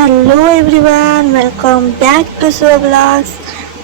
Hello everyone welcome back to so vlogs.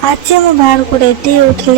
आज मैं बाहर को रेडी होती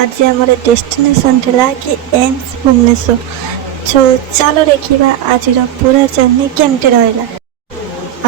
आज आम डेस्टिनेशन थिला कि एम्स भुवनेश्वर। सो चलो देखा आज पूरा जर्नी केमती रहा।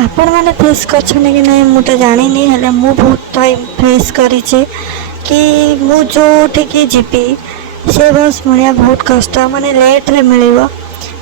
आपण मैंने फेस कर कि नहीं मुझे जानी हेले मु बहुत टाइम फेस करी कि मु जो जीवी से बस मिलवा बहुत कष्ट माने लेट रे मिलिबो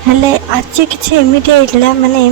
हेले आज किसी एमती होता माने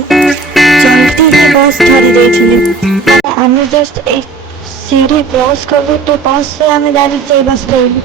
जल्दी ही बस धरी देथिली आम जस्ट एक सीढ़ी क्रॉस करू तो बस से आम डायरेक्ट बस रही।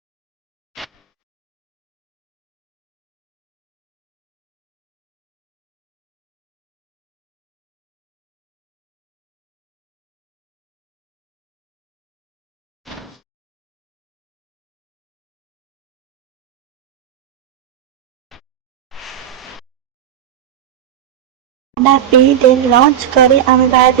पी दे लंच कर आम बाहर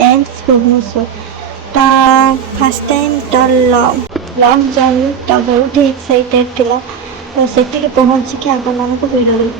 एम्स भुवनेश्वर। तो फर्स्ट टाइम तो लंच जर्नी तो बहुत ही एक्साइटेड थिला। तो से पहुँचिकी आपण मानक वीडियो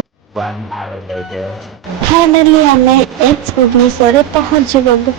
फाइनली आम एम्स भुवनेश्वर पहुँची गलु।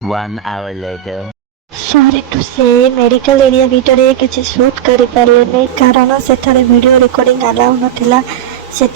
1 hour later. सॉरी टू से मेडिकल एरिया भितर किसी सुट कर पारे कारण से वीडियो रिकॉर्डिंग अलाउ नाला से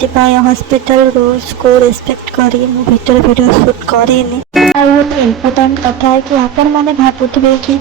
हॉस्पिटल रूल्स को रेस्पेक्ट करी मु भितर वीडियो शूट करेनि। गोटे इम्पोर्टाट कथा है कि आपण मैंने भावुवे कि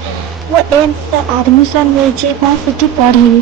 वो एम्स आडमिशन होती पढ़ी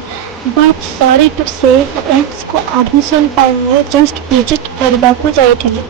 बट सॉरी टू से एम्स को आडमिशन पाई जस्ट विजिट करने को जाइए।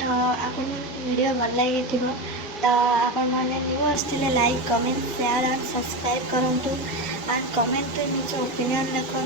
तो आपन वीडियो भल लगी तो आपण मैंने न्यू आसते like comment share and subscribe करूँ एंड कमेंट निज ओपिनियन लिखु।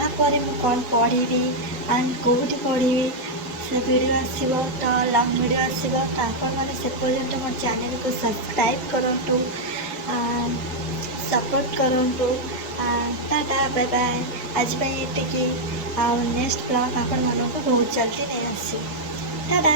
आपर मुझे कौन पढ़ी एंड कौटी पढ़ी से वीडियो आसो तो लंग वीडियो आसो तो आपण मैंने से पर्यंत मो चैनल को सब्सक्राइब करूँ सपोर्ट करूँ। टाटा बाय बाय आज ये नेक्स्ट ब्लॉग आपण मानक बहुत जल्दी नहीं आसी। टाटा।